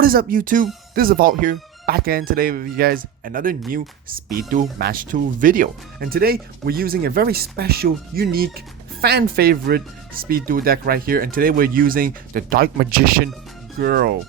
What is up, YouTube? This is AVAULT here, back again today with you guys, another new Speed Duel Match 2 video. And today, we're using a very special, unique, fan favorite Speed Duel deck right here. And today we're using the Dark Magician Girl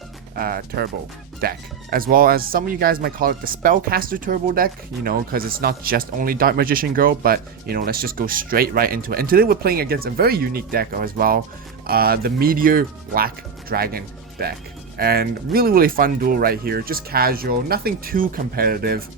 Turbo deck. As well as some of you guys might call it the Spellcaster Turbo deck, you know, because it's not just only Dark Magician Girl, but, you know, let's just go straight right into it. And today we're playing against a very unique deck as well, the Meteor Black Dragon deck. And really fun duel right here, just casual, nothing too competitive,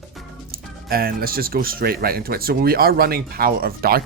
and let's just go straight right into it. So we are running Power of Dark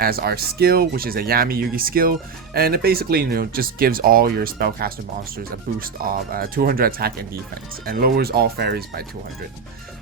as our skill, which is a Yami Yugi skill, and it basically, you know, just gives all your spellcaster monsters a boost of 200 attack and defense, and lowers all fairies by 200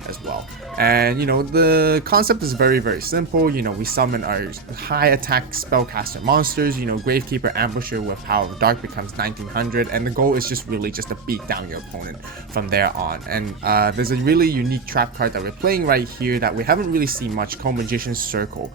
as well. And you know, the concept is very simple. You know, we summon our high attack spellcaster monsters. You know, Gravekeeper Ambusher with Power of Dark becomes 1900, and the goal is just really just to beat down your opponent from there on. And there's a really unique trap card that we're playing right here that we haven't really seen much, called Magician's Circle,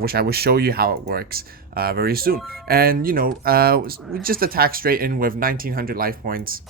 which I will show you how it works very soon. And you know, we just attack straight in with 1900 life points.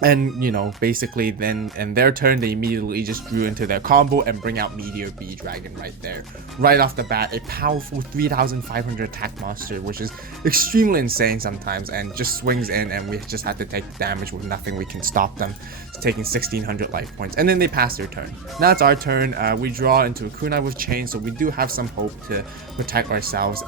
And you know, basically then in their turn they immediately just drew into their combo and bring out Meteor B Dragon right there, right off the bat. A powerful 3500 attack monster, which is extremely insane sometimes, and just swings in, and we just have to take damage with nothing. We can stop them. It's taking 1600 life points, and then they pass their turn. Now it's our turn. We draw into a kunai with chain, so we do have some hope to protect ourselves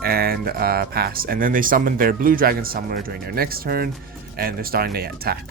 and pass. And then they summon their blue dragon summoner during their next turn, and they're starting the attack.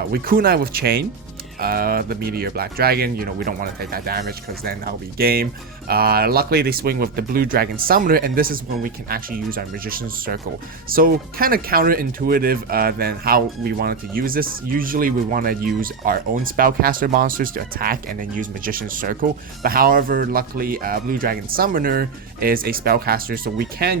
We kunai with chain, the Meteor Black Dragon. You know, we don't want to take that damage because then that'll be game. Luckily they swing with the blue dragon summoner, and this is when we can actually use our Magician's Circle. So kind of counterintuitive than how we wanted to use this. Usually we want to use our own spellcaster monsters to attack and then use Magician's Circle, but however, luckily blue dragon summoner is a spellcaster, so we can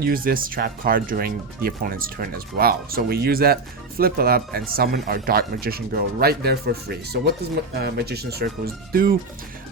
use this trap card during the opponent's turn as well. So we use that, flip it up, and summon our Dark Magician Girl right there for free. So what does Magician's Circles do?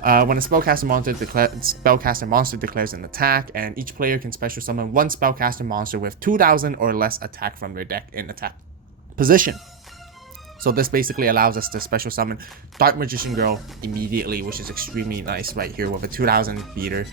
When a spellcaster monster declares an attack, and each player can special summon one spellcaster monster with 2000 or less attack from their deck in attack position. So this basically allows us to special summon Dark Magician Girl immediately, which is extremely nice right here with a 2000 beater,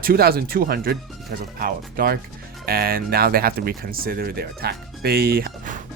2200 because of Power of Dark, and now they have to reconsider their attack. They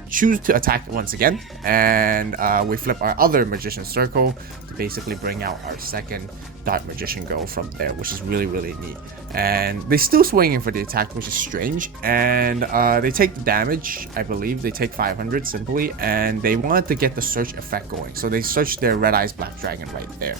choose to attack once again, and we flip our other Magician's Circle to basically bring out our second Dark Magician Girl from there, which is really neat. And they still swinging for the attack, which is strange, and they take the damage. I believe they take 500 simply, and they wanted to get the search effect going, so they searched their Red Eyes Black Dragon right there,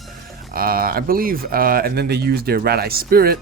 I believe, and then they use their Red Eye Spirit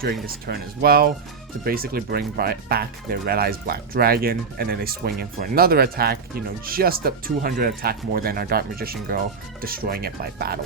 during this turn as well to basically bring back their Red Eyes Black Dragon, and then they swing in for another attack, you know, just up 200 attack more than our Dark Magician Girl, destroying it by battle.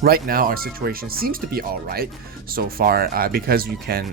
Right now our situation seems to be alright so far, because we can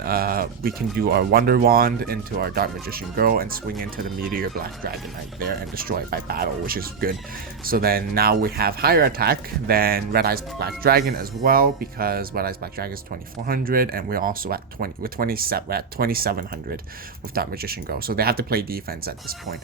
do our Wonder Wand into our Dark Magician Girl and swing into the Meteor Black Dragon right there and destroy it by battle, which is good. So then now we have higher attack than Red Eyes Black Dragon as well, because Red Eyes Black Dragon is 2400, and we're also at 2700 with Dark Magician Girl. So they have to play defense at this point.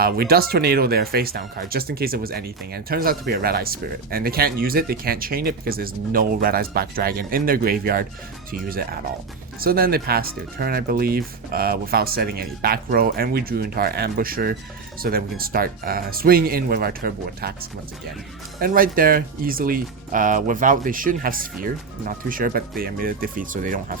We Dust Tornado their face down card just in case it was anything, and it turns out to be a Red Eye Spirit, and they can't use it, they can't chain it because there's no Red Eyes Black Dragon in their graveyard to use it at all. So then they passed their turn, I believe, without setting any back row, and we drew into our Ambusher, so then we can start swinging in with our turbo attacks once again. And right there, easily, they shouldn't have Sphere, I'm not too sure, but they admitted defeat, so they don't have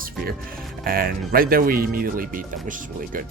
Sphere. And right there we immediately beat them, which is really good.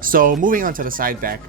So moving on to the side deck,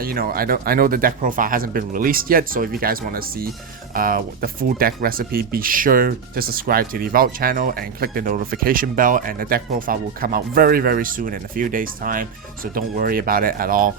you know, I know the deck profile hasn't been released yet, so if you guys want to see the full deck recipe, be sure to subscribe to the AVAULT channel and click the notification bell, and the deck profile will come out very soon, in a few days time, so don't worry about it at all.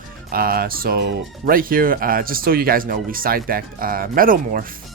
So right here, just so you guys know, we side decked Metamorph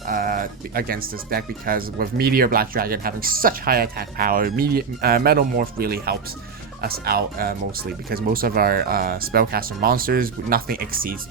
against this deck, because with Meteor Black Dragon having such high attack power, Metamorph really helps us out, mostly because most of our spellcaster monsters, nothing exceeds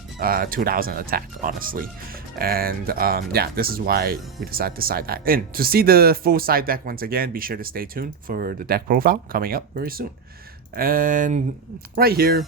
2000 attack, honestly. And yeah, this is why we decided to side that in. To see the full side deck once again, be sure to stay tuned for the deck profile coming up very soon. And right here,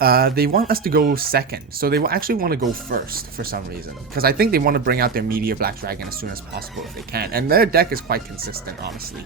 They want us to go second, so they actually want to go first for some reason, because I think they want to bring out their Meteor Black Dragon as soon as possible if they can, and their deck is quite consistent, honestly.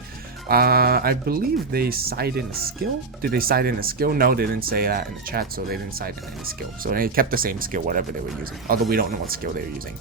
I believe they side in a skill. Did they side in a skill? No, they didn't say that in the chat, so they didn't side in any skill. So they kept the same skill, whatever they were using, although we don't know what skill they were using.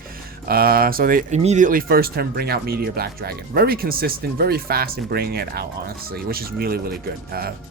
So they immediately first turn bring out Meteor Black Dragon. Very consistent, very fast in bringing it out, honestly, which is really, really good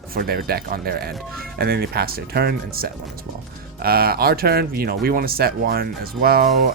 for their deck on their end. And then they pass their turn and set one as well. Our turn, you know, we want to set one as well,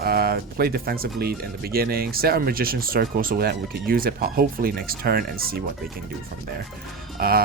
play defensively in the beginning, set our Magician's Circle so that we could use it hopefully next turn and see what they can do from there.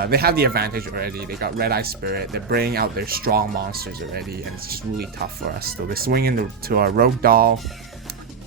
They have the advantage already. They got Red Eye Spirit. They're bringing out their strong monsters already, and it's just really tough for us. So they swing into our Rogue Doll.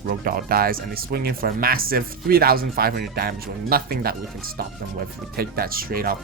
Rogue Doll dies, and they swing in for a massive 3,500 damage with nothing that we can stop them with. We take that straight up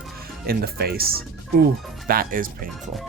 in the face. Ooh, that is painful.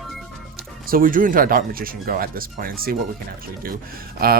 So we drew into our Dark Magician Girl at this point and see what we can actually do.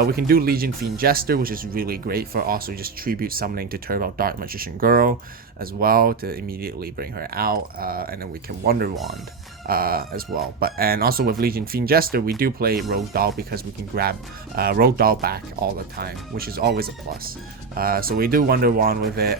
We can do Legion Fiend Jester, which is really great for also just tribute summoning to turn out Dark Magician Girl as well to immediately bring her out, and then we can Wonder Wand as well. And also with Legion Fiend Jester, we do play Rogue Doll because we can grab Rogue Doll back all the time, which is always a plus. So we do Wonder Wand with it.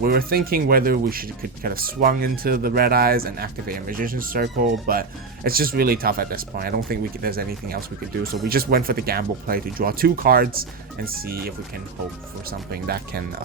We were thinking whether we could kind of swung into the Red Eyes and activate a Magician's Circle, but it's just really tough at this point. I don't think there's anything else we could do. So we just went for the gamble play to draw 2 cards and see if we can hope for something that can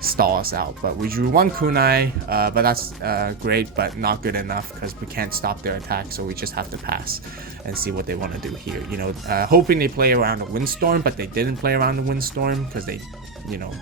stall us out. But we drew 1 kunai, but that's great, but not good enough because we can't stop their attack, so we just have to pass and see what they want to do here. You know, hoping they play around a Windstorm, but they didn't play around the Windstorm because they, you know,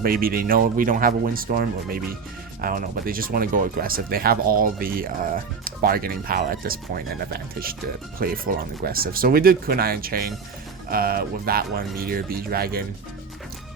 maybe they know we don't have a Windstorm, or maybe I don't know, but they just want to go aggressive. They have all the bargaining power at this point and advantage to play full on aggressive. So we did kunai and chain with that one, Meteor B Dragon.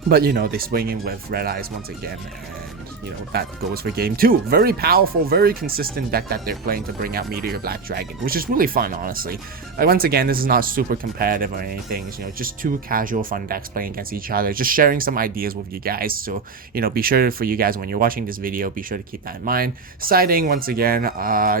But, you know, they swing in with Red Eyes once again, and, you know, that goes for game 2. Very powerful, very consistent deck that they're playing to bring out Meteor Black Dragon, which is really fun, honestly. Once again, this is not super competitive or anything. It's, you know, just 2 casual fun decks playing against each other, just sharing some ideas with you guys. So, you know, be sure for you guys when you're watching this video, be sure to keep that in mind. Siding, once again,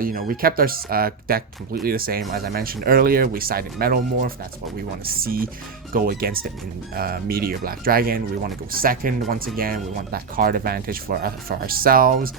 you know, we kept our deck completely the same. As I mentioned earlier, we sided Metal Morph. That's what we want to see go against it in Meteor Black Dragon. We want to go second once again. We want that card advantage for ourselves.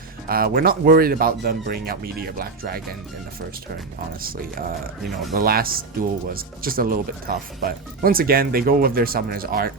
We're not worried about them bringing out Meteor Black Dragon in the first turn, honestly. You know, the last duel was just a little bit tough, but once again, they go with their Summoner's Art,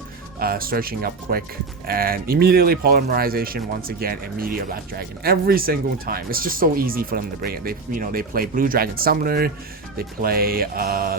searching up quick, and immediately Polymerization once again, and Meteor Black Dragon every single time. It's just so easy for them to bring it. They, you know, they play Blue Dragon Summoner, they play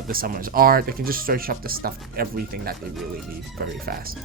the Summoner's Art. They can just search up the stuff, everything that they really need very fast.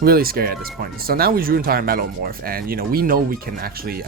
Really scary at this point. So now we drew into our Metal Morph, and, you know, we know we can actually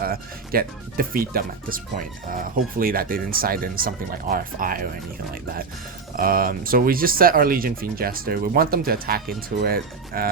defeat them at this point. Hopefully that they didn't side in something like RFI or anything like that. So we just set our Legion Fiend Jester. We want them to attack into it,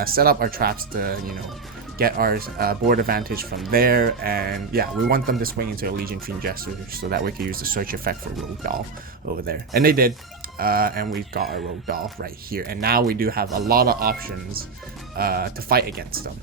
set up our traps to, you know, get our board advantage from there, and yeah, we want them to swing into a Legion Fiend Jester so that we can use the search effect for Rogue Doll over there, and they did. And we got our Rogue Doll right here, and now we do have a lot of options to fight against them.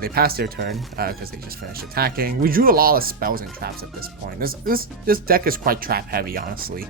They passed their turn because they just finished attacking. We drew a lot of spells and traps at this point. This deck is quite trap heavy, honestly,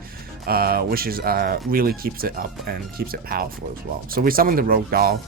which is really keeps it up and keeps it powerful as well. So we summoned the Rogue Doll,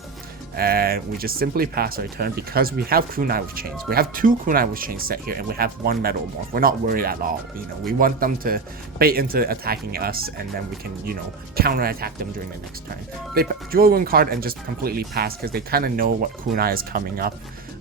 and we just simply pass our turn because we have Kunai with Chains. We have 2 Kunai with Chains set here, and we have 1 Metal Morph. We're not worried at all. You know, we want them to bait into attacking us, and then we can, you know, counterattack them during the next turn. They draw 1 card and just completely pass because they kind of know what Kunai is coming up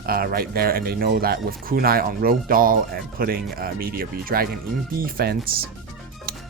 right there, and they know that with Kunai on Rogue Doll and putting Meteor B Dragon in defense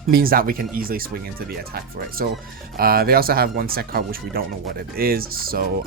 means that we can easily swing into the attack for it. So they also have 1 set card which we don't know what it is, so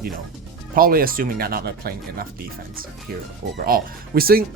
you know, probably assuming that not playing enough defense here overall. We swing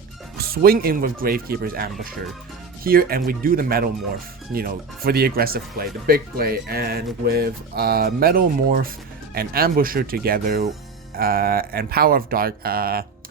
in with Gravekeeper's Ambusher here, and we do the Metal Morph, you know, for the aggressive play, the big play, and with Metal Morph and Ambusher together, and Power of Dark,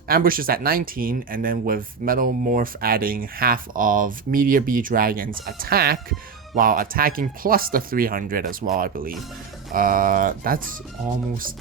Ambush is at 19, and then with Metal Morph adding half of Meteor B Dragon's attack while attacking plus the 300 as well, I believe. That's almost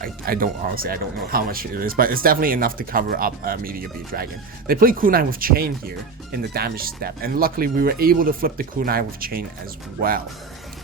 I don't honestly, I don't know how much it is, but it's definitely enough to cover up Meteor B Dragon. They play Kunai with Chain here in the damage step, and luckily we were able to flip the Kunai with Chain as well,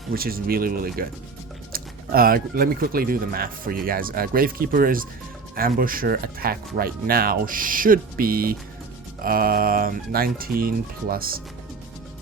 which is really good. Let me quickly do the math for you guys. Gravekeeper's Ambusher attack right now should be 19 plus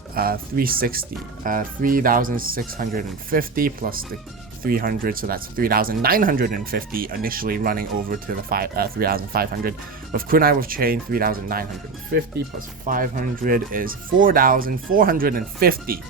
360, 3,650 plus the 300, so that's 3,950 initially running over to the 3,500. With Kunai with Chain, 3,950 plus 500 is 4,450.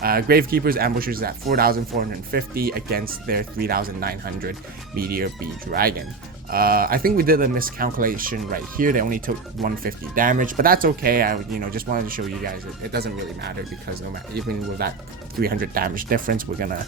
Gravekeeper's Ambushers is at 4,450 against their 3,900 Meteor B Dragon. I think we did a miscalculation right here. They only took 150 damage, but that's okay. I just wanted to show you guys it doesn't really matter, because no matter, even with that 300 damage difference, we're gonna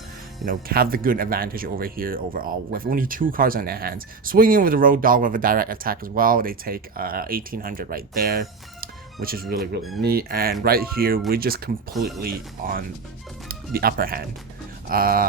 have the good advantage over here overall with only 2 cards on their hands. Swinging with the Road Dog with a direct attack as well, they take 1,800 right there, which is really neat. And right here we're just completely on the upper hand.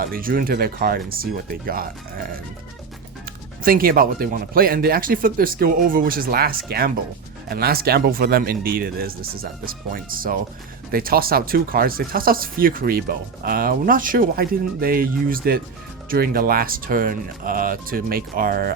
They drew into their card and see what they got, and thinking about what they want to play, and they actually flipped their skill over, which is Last Gamble. And Last Gamble for them, indeed it is. This is at this point. So they tossed out 2 cards. They tossed out Sphere Karibo. We're not sure why didn't they used it during the last turn to make our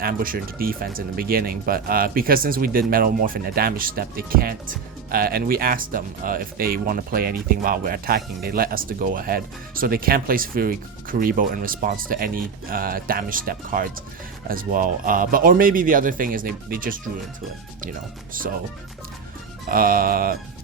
ambusher into defense in the beginning, but because since we did Metamorph in the damage step, they can't. And we asked them if they want to play anything while we're attacking. They let us to go ahead, so they can't play Sphere Karibo in response to any damage step cards as well. Or maybe the other thing is they just drew into it, So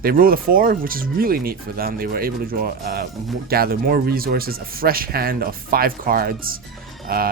they rolled a 4, which is really neat for them. They were able to draw, gather more resources, a fresh hand of 5 cards,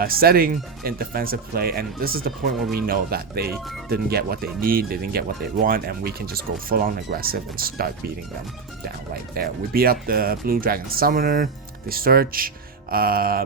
setting in defensive play, and this is the point where we know that they didn't get what they need, they didn't get what they want, and we can just go full on aggressive and start beating them down right there. We beat up the Blue Dragon Summoner, they search,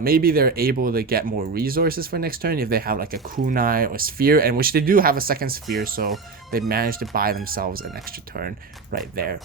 maybe they're able to get more resources for next turn if they have like a Kunai or Sphere, and which they do have a second Sphere, so they managed to buy themselves an extra turn right there.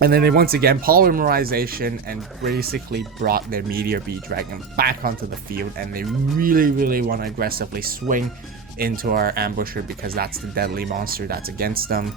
And then they once again polymerization and basically brought their Meteor B Dragon back onto the field, and they really want to aggressively swing into our ambusher because that's the deadly monster that's against them,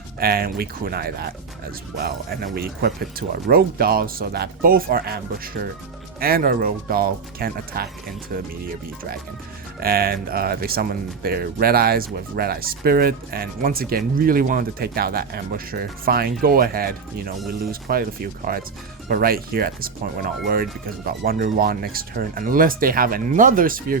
and we kunai that as well. And then we equip it to our Rogue Doll so that both our ambusher and our Rogue Doll can attack into the Meteor B Dragon. And they summon their Red Eyes with Red Eye Spirit, and once again really wanted to take out that ambusher. Fine, go ahead, we lose quite a few cards, but right here at this point we're not worried because we've got Wonder Wand next turn. Unless they have another Sphere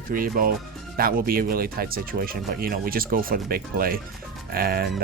Karibo, that will be a really tight situation, but we just go for the big play and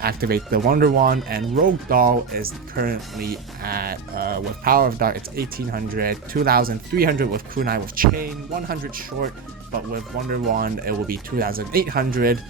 activate the Wonder Wand. And Rogue Doll is currently at with Power of Dark, it's 1800, 2300 with Kunai with Chain, 100 short, but with Wonder Wand it will be 2800,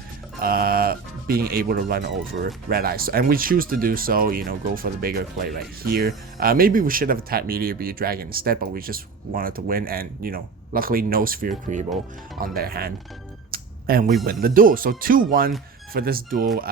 being able to run over Red Eye. So, and we choose to do so, go for the bigger play right here. Maybe we should have attacked Meteor B Dragon instead, but we just wanted to win, and luckily no Sphere Karibo on their hand, and we win the duel. So 2-1 for this duel.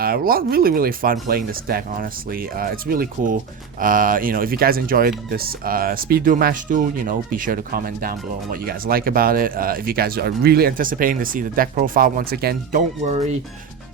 Really fun playing this deck, honestly. It's really cool. If you guys enjoyed this speed duel match duel, be sure to comment down below on what you guys like about it. If you guys are really anticipating to see the deck profile once again, don't worry,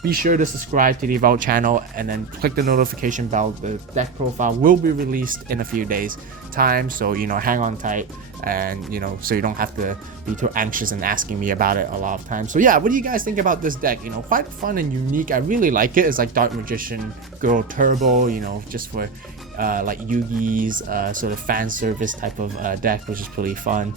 be sure to subscribe to the AVAULT channel and then click the notification bell. The deck profile will be released in a few days time, so hang on tight, and so you don't have to be too anxious and asking me about it a lot of times. So yeah, what do you guys think about this deck? Quite fun and unique. I really like it. It's like Dark Magician Girl Turbo, just for like Yugi's sort of fan service type of deck, which is pretty fun.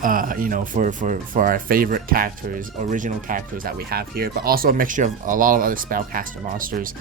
For our favorite characters, original characters that we have here, but also a mixture of a lot of other spellcaster monsters,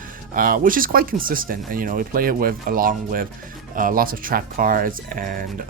which is quite consistent. And we play it along with lots of trap cards, and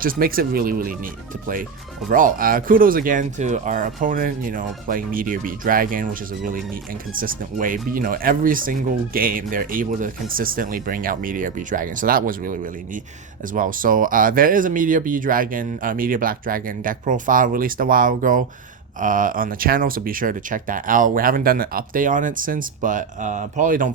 just makes it really neat to play overall. Kudos again to our opponent, playing Meteor B Dragon, which is a really neat and consistent way. But every single game they're able to consistently bring out Meteor B Dragon, so that was really neat as well. So there is a Meteor B Dragon, Meteor Black Dragon deck profile released a while ago. on the channel, so be sure to check that out. We haven't done an update on it since, but probably don't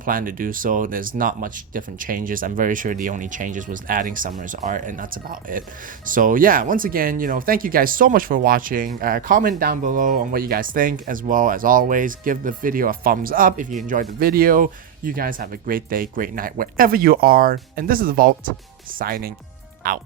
plan to do so. There's not much different changes. I'm very sure the only changes was adding Summer's art, and that's about it. So yeah, once again, you know, thank you guys so much for watching. Comment down below on what you guys think, as well as always, give the video a thumbs up if you enjoyed the video. You guys have a great day, great night, wherever you are, and this is AVAULT signing out.